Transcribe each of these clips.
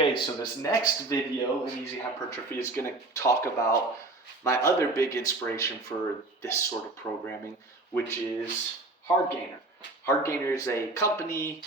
Okay, so this next video in Easy Hypertrophy is going to talk about my other big inspiration for this sort of programming, which is HardGainer. HardGainer is a company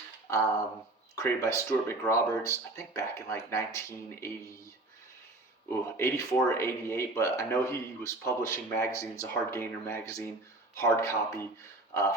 created by Stuart McRobert, I think back in like 1984 or 88, but I know he was publishing magazines, a HardGainer Magazine, hard copy,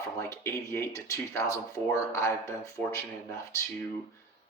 from like 88 to 2004. I've been fortunate enough to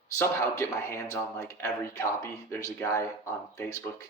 somehow get my hands on like every copy. There's a guy on Facebook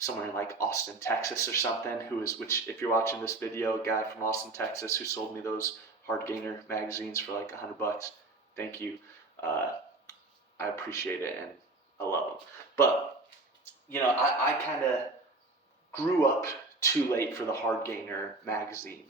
somewhere in like Austin, Texas or something which if you're watching this video, a guy from Austin, Texas who sold me those HardGainer magazines for like $100. Thank you. I appreciate it and I love them. But, you know, I kind of grew up too late for the HardGainer magazine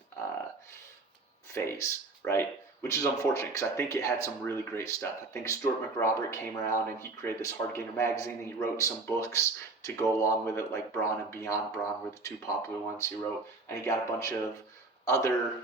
phase, right? Which is unfortunate because I think it had some really great stuff. I think Stuart McRobert came around and he created this HardGainer magazine and he wrote some books to go along with it, like Brawn and Beyond Brawn were the two popular ones he wrote. And he got a bunch of other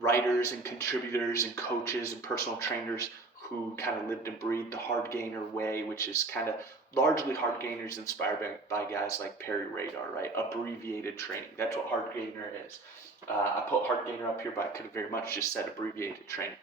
writers and contributors and coaches and personal trainers who kind of lived and breathed the HardGainer way, which is kind of largely HardGainers inspired by guys like Perry Radar, right? Abbreviated training. That's what HardGainer is. I put HardGainer up here, but I could have very much just said abbreviated training.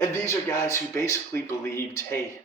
And these are guys who basically believed, hey,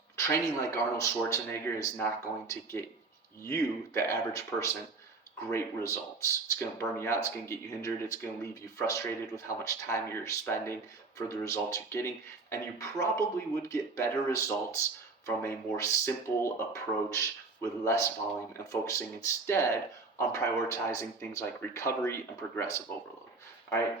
training like Arnold Schwarzenegger is not going to get you, the average person, great results. It's going to burn you out. It's going to get you injured. It's going to leave you frustrated with how much time you're spending for the results you're getting. And you probably would get better results from a more simple approach with less volume and focusing instead on prioritizing things like recovery and progressive overload. All right,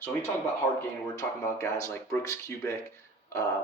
so when we talk about HardGainer, we're talking about guys like Brooks Kubik,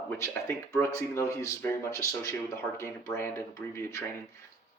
which I think Brooks, even though he's very much associated with the HardGainer brand and abbreviated training,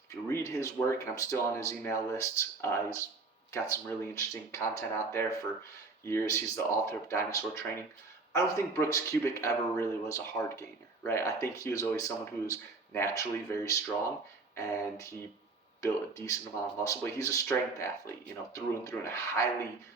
if you read his work, and I'm still on his email list, he's got some really interesting content out there for years. He's the author of Dinosaur Training. I don't think Brooks Kubik ever really was a HardGainer, right? I think he was always someone who was naturally very strong, and he built a decent amount of muscle, but he's a strength athlete, you know, through and through,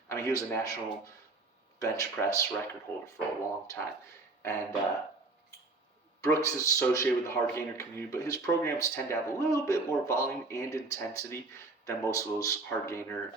and he was a national bench press record holder for a long time. And Brooks is associated with the HardGainer community, but his programs tend to have a little bit more volume and intensity than most of those HardGainer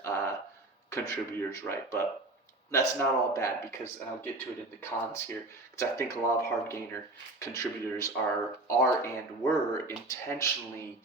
contributors, right? But that's not all bad because, and I'll get to it in the cons here, because I think a lot of HardGainer contributors are and were intentionally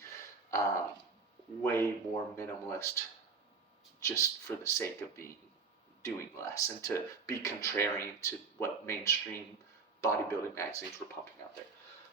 way more minimalist just for the sake of doing less and to be contrarian to what mainstream bodybuilding magazines were pumping out there.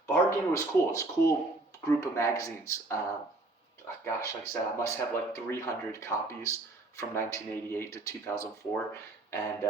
But HardGainer was cool. It's a cool group of magazines. Gosh, like I said, I must have like 300 copies from 1988 to 2004, and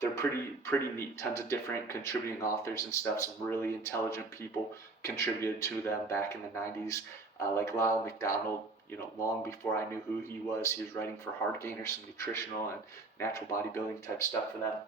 they're pretty neat. Tons of different contributing authors and stuff. Some really intelligent people contributed to them back in the 90s, like Lyle McDonald. You know, long before I knew who he was writing for HardGainer, some nutritional and natural bodybuilding type stuff for them.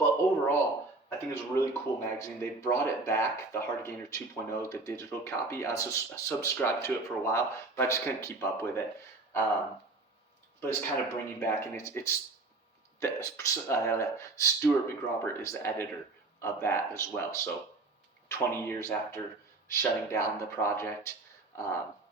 But overall, I think it was a really cool magazine. They brought it back, the HardGainer 2.0, the digital copy. I subscribed to it for a while, but I just couldn't keep up with it. But it's kind of bringing back, and Stuart McRobert is the editor of that as well. So 20 years after shutting down the project,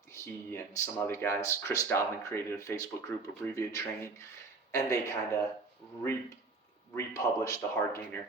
he and some other guys, Chris Dowman, created a Facebook group, Abbreviated Training, and they kind of republished the HardGainer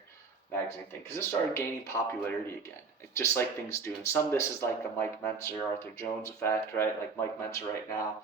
magazine thing because it started gaining popularity again, just like things do. And some of this is like the Mike Mentzer, Arthur Jones effect, right? Like Mike Mentzer right now,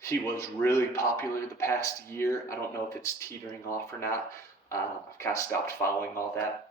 he was really popular the past year. I don't know if it's teetering off or not. I've kind of stopped following all that.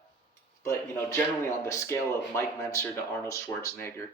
But, you know, generally on the scale of Mike Mentzer to Arnold Schwarzenegger,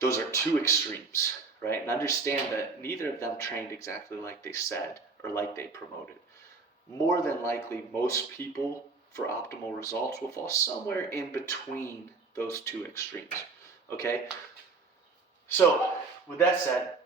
those are two extremes, right? And understand that neither of them trained exactly like they said or like they promoted. More than likely, most people for optimal results will fall somewhere in between those two extremes, okay? So, with that said,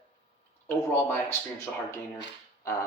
overall my experience with HardGainer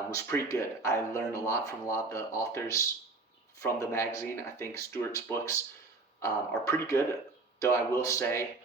was pretty good. I learned a lot from a lot of the authors from the magazine. I think Stuart's books are pretty good, though I will say,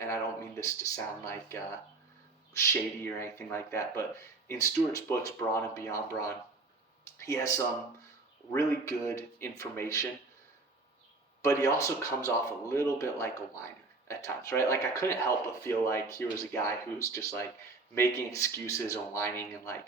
and I don't mean this to sound like shady or anything like that, but in Stuart's books, Brawn and Beyond Brawn, he has some really good information, but he also comes off a little bit like a whiner. at times, right? Like I couldn't help but feel like he was a guy who was just like making excuses and whining and like,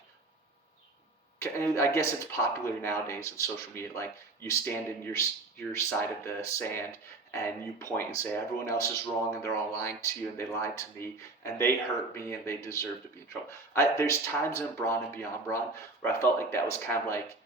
and I guess it's popular nowadays in social media. Like you stand in your side of the sand and you point and say everyone else is wrong and they're all lying to you and they lied to me and they hurt me and they deserve to be in trouble. There's times in Brawn and Beyond Brawn where I felt like that was kind of like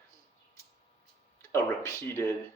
a repeated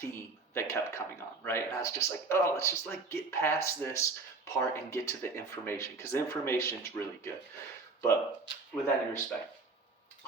theme that kept coming on, right? And I was just like, oh, let's just like get past this part and get to the information, because the information is really good. But with any respect,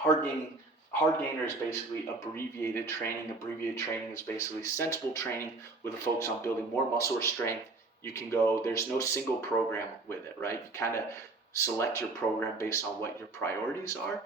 HardGainer is basically abbreviated training. Abbreviated training is basically sensible training with a focus on building more muscle or strength. You can go, there's no single program with it, right? You kind of select your program based on what your priorities are.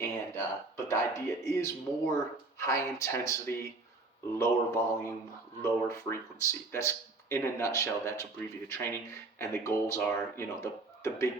And but the idea is more high intensity, lower volume, lower frequency. That's, in a nutshell, that's abbreviated training. And the goals are, the big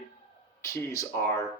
keys are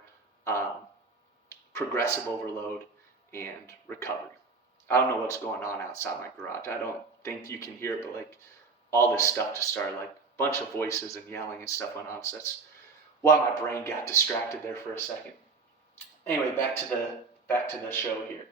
progressive overload and recovery. I don't know what's going on outside my garage. I don't think you can hear it, but like all this stuff just started, like a bunch of voices and yelling and stuff went on. So that's why my brain got distracted there for a second. Anyway, back to the show here.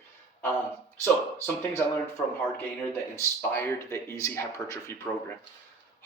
So some things I learned from HardGainer that inspired the Easy Hypertrophy program.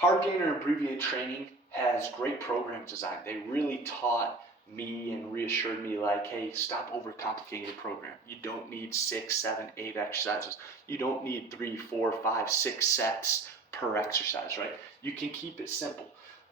HardGainer Abbreviated Training has great program design. They really taught me and reassured me like, hey, stop overcomplicating your program. You don't need 6, 7, 8 exercises. You don't need 3, 4, 5, 6 sets per exercise, right? You can keep it simple.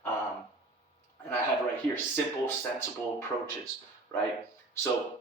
And I have right here, simple, sensible approaches, right? So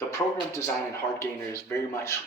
the program design in HardGainer is very much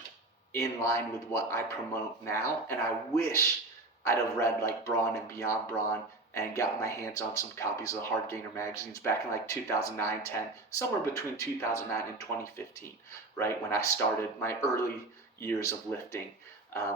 in line with what I promote now, and I wish I'd have read like Brawn and Beyond Brawn and got my hands on some copies of the HardGainer magazines back in like 2009, 10, somewhere between 2009 and 2015, right? When I started my early years of lifting,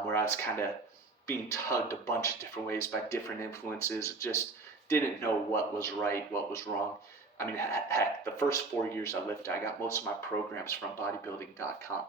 where I was kind of being tugged a bunch of different ways by different influences, just didn't know what was right, what was wrong. I mean, heck, the first 4 years I lifted, I got most of my programs from bodybuilding.com,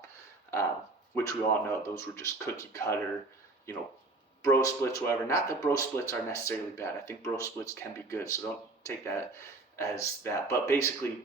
which we all know those were just cookie cutter, bro splits, whatever. Not that bro splits are necessarily bad. I think bro splits can be good, so don't take that as that. But basically,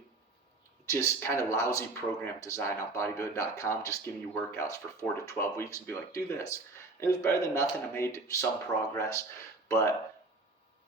just kind of lousy program design on bodybuilding.com, just giving you workouts for 4 to 12 weeks and be like, do this. And it was better than nothing. I made some progress, but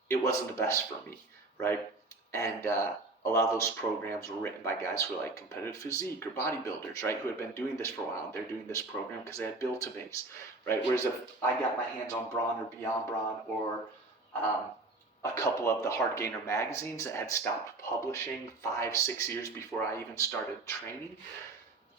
it wasn't the best for me, right? And a lot of those programs were written by guys who were like competitive physique or bodybuilders, right? Who had been doing this for a while, and they're doing this program because they had built a base, right? Whereas if I got my hands on Brawn or Beyond Brawn or a couple of the HardGainer magazines that had stopped publishing 5, 6 years before I even started training,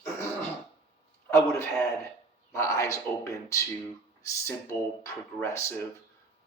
I would have had my eyes open to simple, progressive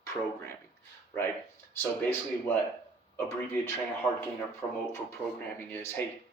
programming, right? So basically what Abbreviated Training, HardGainer promote for programming is, hey,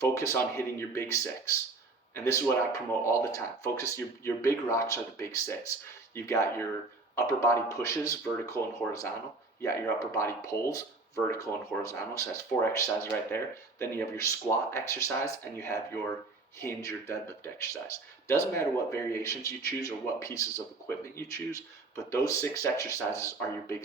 focus on hitting your big 6. And this is what I promote all the time. Focus, your big rocks are the big 6. You've got your upper body pushes, vertical and horizontal. You got your upper body pulls, vertical and horizontal. So that's 4 exercises right there. Then you have your squat exercise and you have your hinge or deadlift exercise. Doesn't matter what variations you choose or what pieces of equipment you choose, but those 6 exercises are your big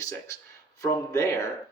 6. From there,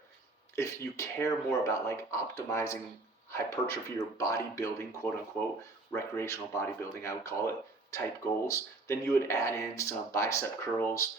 if you care more about like optimizing hypertrophy or bodybuilding, quote unquote, recreational bodybuilding, I would call it, type goals, then you would add in some bicep curls,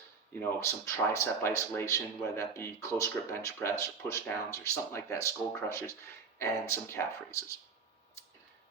some tricep isolation, whether that be close grip bench press or push downs or something like that, skull crushers, and some calf raises.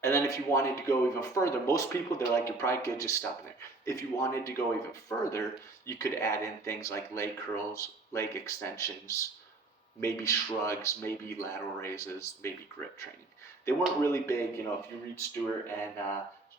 And then if you wanted to go even further, most people, they're like, you're probably good just stopping there. If you wanted to go even further, you could add in things like leg curls, leg extensions, maybe shrugs, maybe lateral raises, maybe grip training. They weren't really big, if you read Stuart and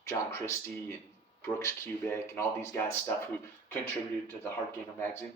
John Christie and Brooks Kubik and all these guys' stuff who contributed to the HardGainer magazine,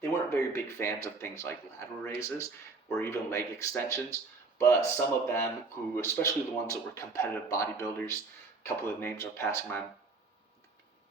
they weren't very big fans of things like lateral raises or even leg extensions. But some of them who, especially the ones that were competitive bodybuilders, a couple of names are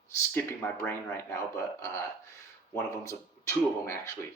skipping my brain right now, but two of them actually.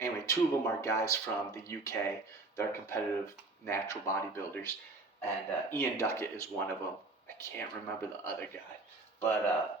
Anyway, 2 of them are guys from the UK. They're competitive natural bodybuilders, and Ian Duckett is one of them. I can't remember the other guy, but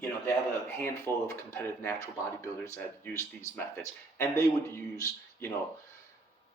they have a handful of competitive natural bodybuilders that use these methods, and they would use,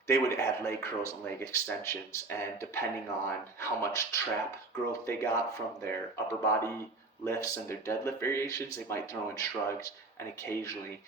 they would add leg curls and leg extensions, and depending on how much trap growth they got from their upper body lifts and their deadlift variations, they might throw in shrugs, and occasionally,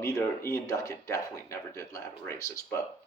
neither Ian Duckett definitely never did lateral raises, but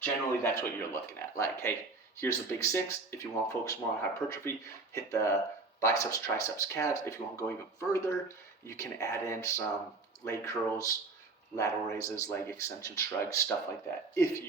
generally that's what you're looking at. Like, hey, here's the big six. If you want to focus more on hypertrophy, hit the biceps, triceps, calves. If you want to go even further, you can add in some leg curls, lateral raises, leg extension, shrugs, stuff like that. If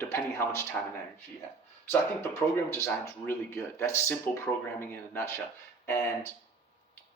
depending how much time and energy you have. So I think the program design is really good. That's simple programming in a nutshell. And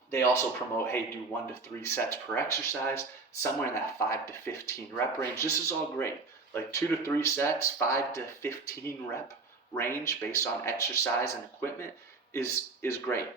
they also promote, hey, do 1 to 3 sets per exercise, somewhere in that 5 to 15 rep range. This is all great. Like 2 to 3 sets, 5 to 15 rep range based on exercise and equipment is great.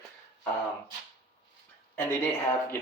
And they didn't have,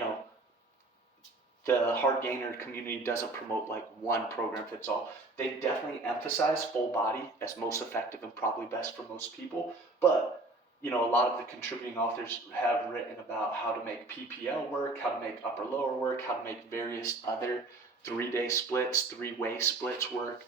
the HardGainer community doesn't promote like one program fits all. They definitely emphasize full body as most effective and probably best for most people. But, a lot of the contributing authors have written about how to make PPL work, how to make upper lower work, how to make various other 3-day splits, 3-way splits work,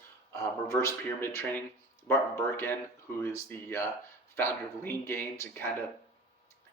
reverse pyramid training. Martin Birkin, who is the founder of Lean Gains and kind of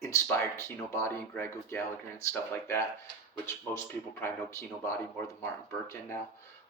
inspired Kino Body and Greg O'Gallagher and stuff like that, which most people probably know Kino Body more than Martin Birkin now.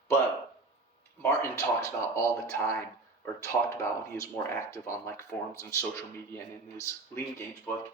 But Martin talks about all the time, or talked about when he was more active on like forums and social media, and in his Lean Gains book,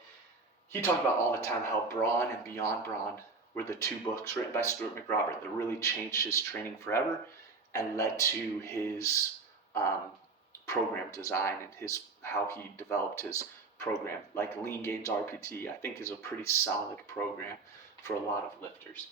he talked about all the time how Brawn and Beyond Brawn were the 2 books written by Stuart McRobert that really changed his training forever and led to his program design and how he developed his program. Like Lean Gains RPT, I think, is a pretty solid program for a lot of lifters.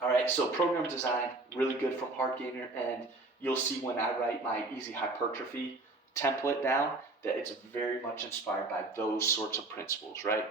All right, so program design, really good from HardGainer, and you'll see when I write my easy hypertrophy template down that it's very much inspired by those sorts of principles, right?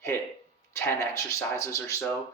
Hit 10 exercises or so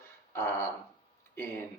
in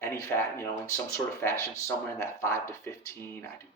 any in some sort of fashion, somewhere in that 5 to 15, I do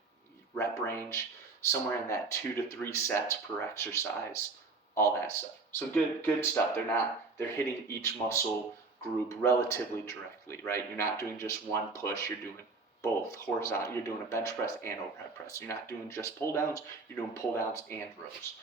rep range, somewhere in that 2 to 3 sets per exercise, all that stuff. So good stuff. They're hitting each muscle group relatively directly, right? You're not doing just one push, you're doing both horizontal. You're doing a bench press and overhead press. You're not doing just pull downs, you're doing pull downs and rows.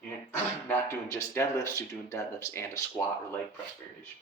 You're not doing just deadlifts, you're doing deadlifts and a squat or leg press variation.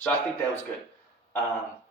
So I think that was good.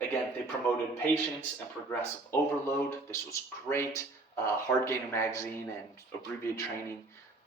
Again, they promoted patience and progressive overload. This was great. HardGainer Magazine and Abbreviated Training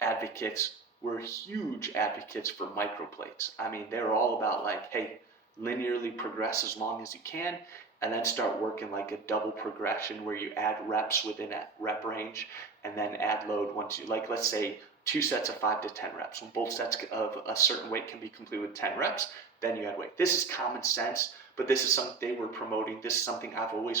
advocates were huge advocates for microplates. I mean, they were all about like, hey, linearly progress as long as you can, and then start working like a double progression where you add reps within that rep range and then add load once you, like, let's say 2 sets of 5 to 10 reps. When both sets of a certain weight can be completed with 10 reps, then you add weight. This is common sense, but this is something they were promoting. This is something I've always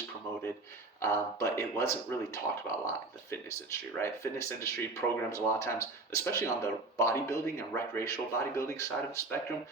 promoted, but it wasn't really talked about a lot in the fitness industry, right? The fitness industry programs a lot of times, especially on the bodybuilding and recreational bodybuilding side of the spectrum,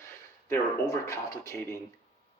they were overcomplicating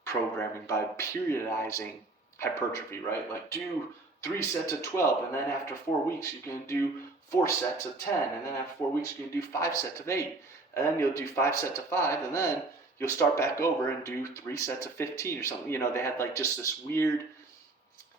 programming by periodizing hypertrophy, right? Like do 3 sets of 12, and then after 4 weeks you're going to do 4 sets of 10, and then after 4 weeks you're going to do 5 sets of 8, and then you'll do 5 sets of 5, and then you'll start back over and do 3 sets of 15 or something. They had like just this weird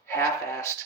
half-assed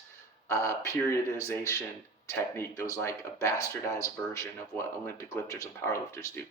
periodization technique that was like a bastardized version of what Olympic lifters and powerlifters do.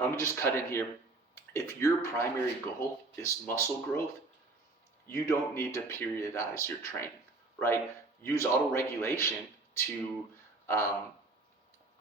Let me just cut in here. If your primary goal is muscle growth, you don't need to periodize your training, right? Use auto-regulation to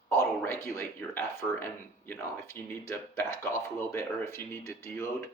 auto-regulate your effort, and if you need to back off a little bit or if you need to deload,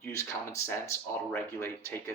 use common sense, auto-regulate, take a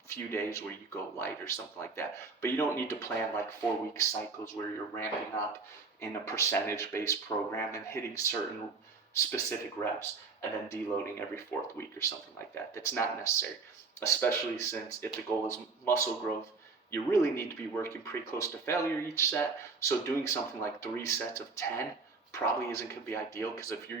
few days where you go light or something like that. But you don't need to plan like 4-week cycles where you're ramping up in a percentage-based program and hitting certain specific reps and then deloading every 4th week or something like that. That's not necessary, especially since if the goal is muscle growth, you really need to be working pretty close to failure each set. So doing something like 3 sets of 10 probably isn't going to be ideal, because if you're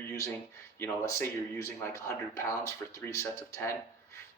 using, let's say you're using like 100 pounds for 3 sets of 10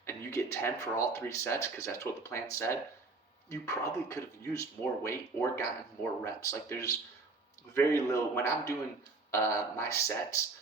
and you get 10 for all 3 sets because that's what the plan said, you probably could have used more weight or gotten more reps. Like there's very little, when I'm doing my sets,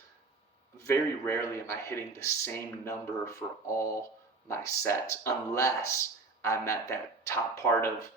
very rarely am I hitting the same number for all my sets, unless I'm at that top part of,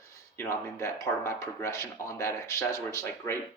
I'm in that part of my progression on that exercise where it's like, great,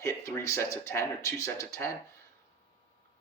hit 3 sets of 10 or 2 sets of 10.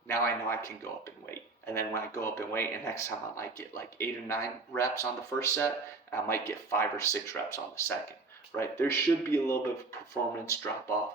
Now I know I can go up in weight. And then when I go up in weight, and next time I might get like 8 or 9 reps on the first set, and I might get 5 or 6 reps on the second, right? There should be a little bit of performance drop off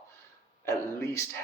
at least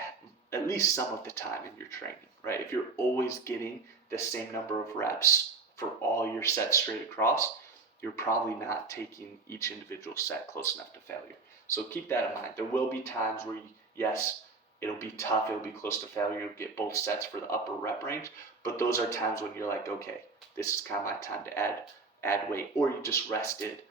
some of the time in your training, right? If you're always getting the same number of reps for all your sets straight across, you're probably not taking each individual set close enough to failure. So keep that in mind. There will be times where, yes, it'll be tough, it'll be close to failure, you'll get both sets for the upper rep range, but those are times when you're like, okay, this is kind of my time to add weight, or you just rested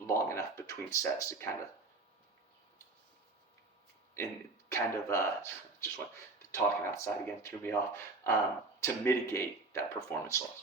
long enough between sets to just went talking outside again threw me off, to mitigate that performance loss.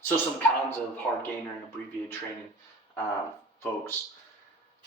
So some cons of HardGainer and abbreviated training, folks.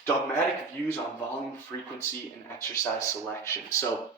Dogmatic views on volume, frequency, and exercise selection. So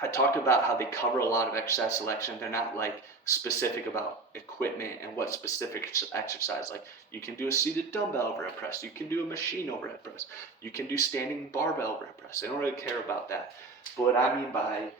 I talked about how they cover a lot of exercise selection. They're not like specific about equipment and what specific exercise. Like you can do a seated dumbbell overhead press. You can do a machine overhead press. You can do standing barbell overhead press. They don't really care about that. But what I mean by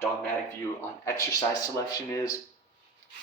dogmatic view on exercise selection is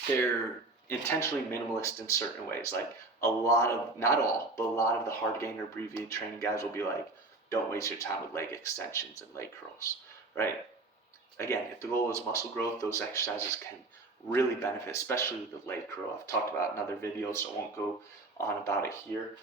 they're intentionally minimalist in certain ways. Like a lot of, not all, but a lot of the HardGainer abbreviated training guys will be like, don't waste your time with leg extensions and leg curls, right? Again, if the goal is muscle growth, those exercises can really benefit, especially with the leg curl. I've talked about in other videos, so I won't go on about it here.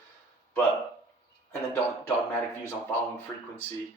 And then dogmatic views on volume, frequency.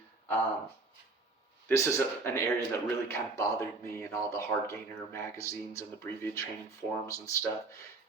This is an area that really kind of bothered me in all the HardGainer magazines and the abbreviated training forums and stuff,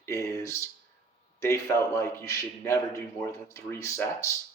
is they felt like you should never do more than 3 sets,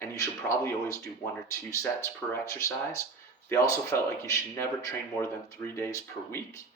and you should probably always do 1 or 2 sets per exercise. They also felt like you should never train more than 3 days per week,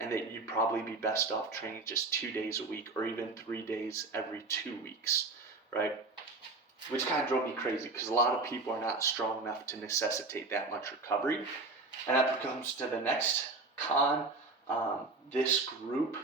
and that you'd probably be best off training just 2 days a week, or even 3 days every 2 weeks, right? Which kind of drove me crazy, because a lot of people are not strong enough to necessitate that much recovery. And that comes to the next con. This group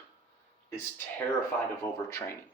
is terrified of overtraining.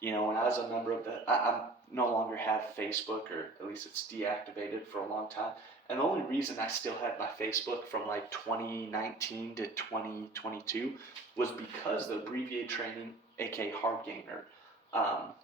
When I was a member of I no longer have Facebook, or at least it's deactivated for a long time. And the only reason I still had my Facebook from like 2019 to 2022 was because the abbreviated training, aka HardGainer,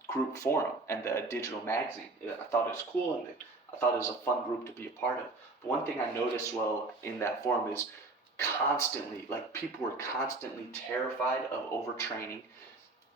group forum and the digital magazine. I thought it was cool, and I thought it was a fun group to be a part of. But one thing I noticed in that forum is people were constantly terrified of overtraining,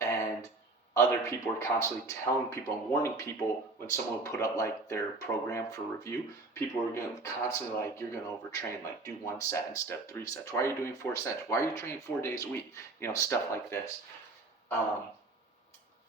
and other people were constantly telling people and warning people when someone would put up like their program for review. People were constantly like, you're going to overtrain, like do 1 set instead of 3 sets. Why are you doing 4 sets? Why are you training 4 days a week? Stuff like this.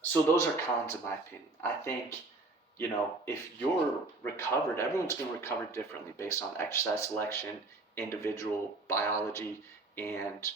So those are cons in my opinion. I think, if you're recovered, everyone's going to recover differently based on exercise selection, individual biology, and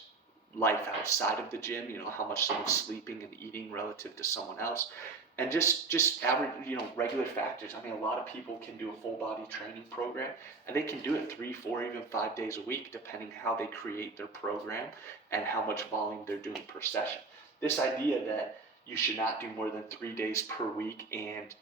life outside of the gym, how much someone's sleeping and eating relative to someone else. And just average, regular factors. I mean, a lot of people can do a full body training program, and they can do it 3, 4, even 5 days a week, depending how they create their program and how much volume they're doing per session. This idea that you should not do more than 3 days per week, and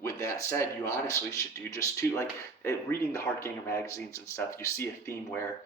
with that said, you honestly should do just 2. Like reading the HardGainer magazines and stuff, you see a theme where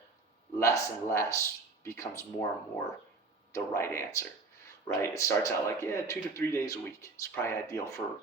less and less becomes more and more the right answer, right? It starts out like, 2 to 3 days a week. It's probably ideal for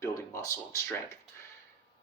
building muscle and strength.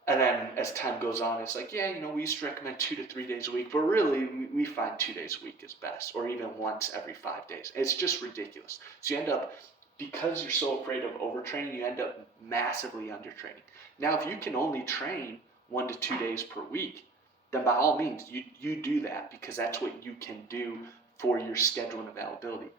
And then as time goes on, it's like, we used to recommend 2 to 3 days a week, but really we find 2 days a week is best, or even once every 5 days. It's just ridiculous. So you end up, because you're so afraid of overtraining, you end up massively undertraining. Now, if you can only train 1 to 2 days per week, then by all means, you do that, because that's what you can do for your schedule and availability.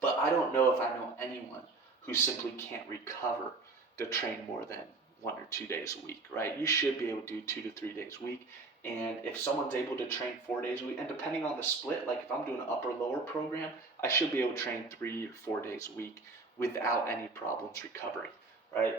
But I don't know if I know anyone who simply can't recover to train more than 1 or 2 days a week, right? You should be able to do 2 to 3 days a week. And if someone's able to train 4 days a week, and depending on the split, like if I'm doing an upper-lower program, I should be able to train 3 or 4 days a week without any problems recovering, right?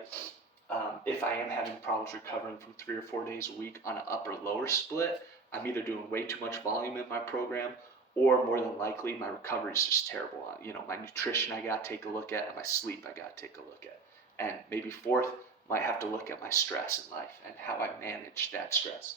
If I am having problems recovering from 3 or 4 days a week on an upper-lower split, I'm either doing way too much volume in my program, or more than likely my recovery is just terrible. My nutrition I got to take a look at, and my sleep I got to take a look at. And maybe fourth, might have to look at my stress in life and how I manage that stress.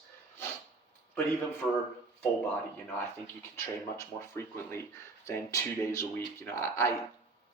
But even for full body, I think you can train much more frequently than 2 days a week.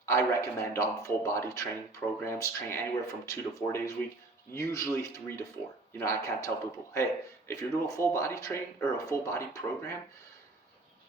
I recommend on full body training programs train anywhere from 2 to 4 days a week, usually 3 to 4. I can't tell people, hey, if you're doing a full body training or a full body program,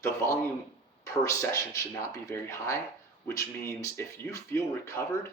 the volume per session should not be very high, which means if you feel recovered,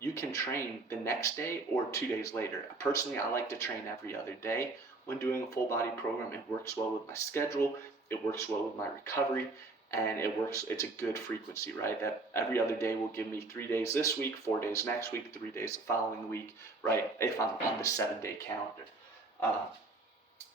you can train the next day or 2 days later. Personally, I like to train every other day when doing a full body program. It works well with my schedule, it works well with my recovery, and it's a good frequency, right? That every other day will give me 3 days this week, 4 days next week, 3 days the following week, right? If I'm on the 7-day calendar.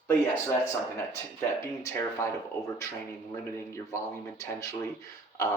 But yeah, so that's something that being terrified of overtraining, limiting your volume intentionally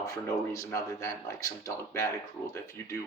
for no reason other than like some dogmatic rule that if you do,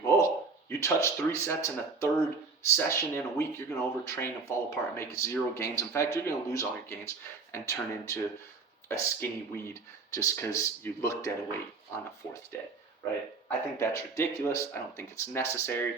you touch 3 sets in a third session in a week, you're going to overtrain and fall apart and make 0 gains. In fact, you're going to lose all your gains and turn into a skinny weed just because you looked at a weight on a 4th day, right? I think that's ridiculous. I don't think it's necessary,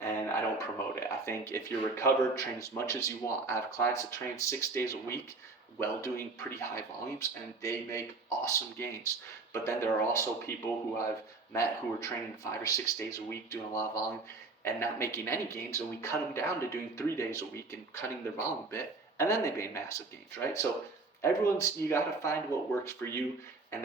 and I don't promote it. I think if you're recovered, train as much as you want. I have clients that train 6 days a week while doing pretty high volumes, and they make awesome gains. But then there are also people who I've met who are training 5 or 6 days a week, doing a lot of volume, and not making any gains, and we cut them down to doing 3 days a week and cutting their volume a bit, and then they made massive gains, right? So you got to find what works for you, and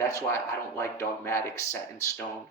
that's why I don't like dogmatic set in stone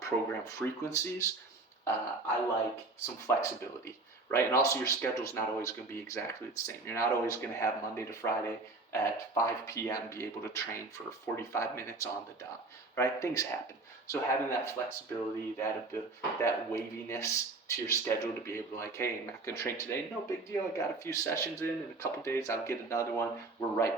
program frequencies. I like some flexibility, right? And also your schedule's not always going to be exactly the same. You're not always going to have Monday to Friday at 5 p.m. be able to train for 45 minutes on the dot, right? Things happen. So having that flexibility, that waviness to your schedule to be able to like, hey, I'm not going to train today. No big deal. I got a few sessions in a couple days. I'll get another one. We're right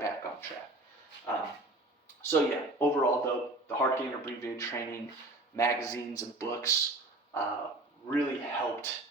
back on track. So yeah, overall though, the HardGainer Abbreviated Training magazines and books really helped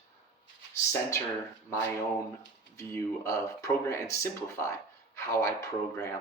center my own view of program and simplify how I program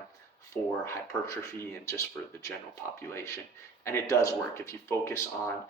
for hypertrophy and just for the general population. And it does work if you focus on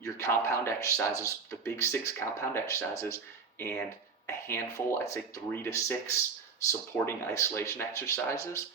your compound exercises, the big 6 compound exercises, and a handful, I'd say 3 to 6 supporting isolation exercises.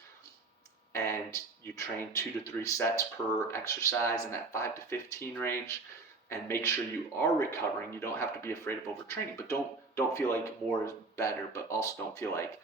And you train 2 to 3 sets per exercise in that 5 to 15 range, and make sure you are recovering. You don't have to be afraid of overtraining, but don't feel like more is better, but also don't feel like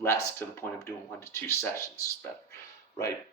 less to the point of doing 1 to 2 sessions is better, right?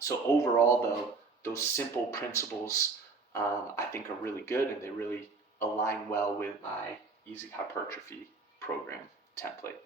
So overall though, those simple principles I think are really good, and they really align well with my easy hypertrophy program template.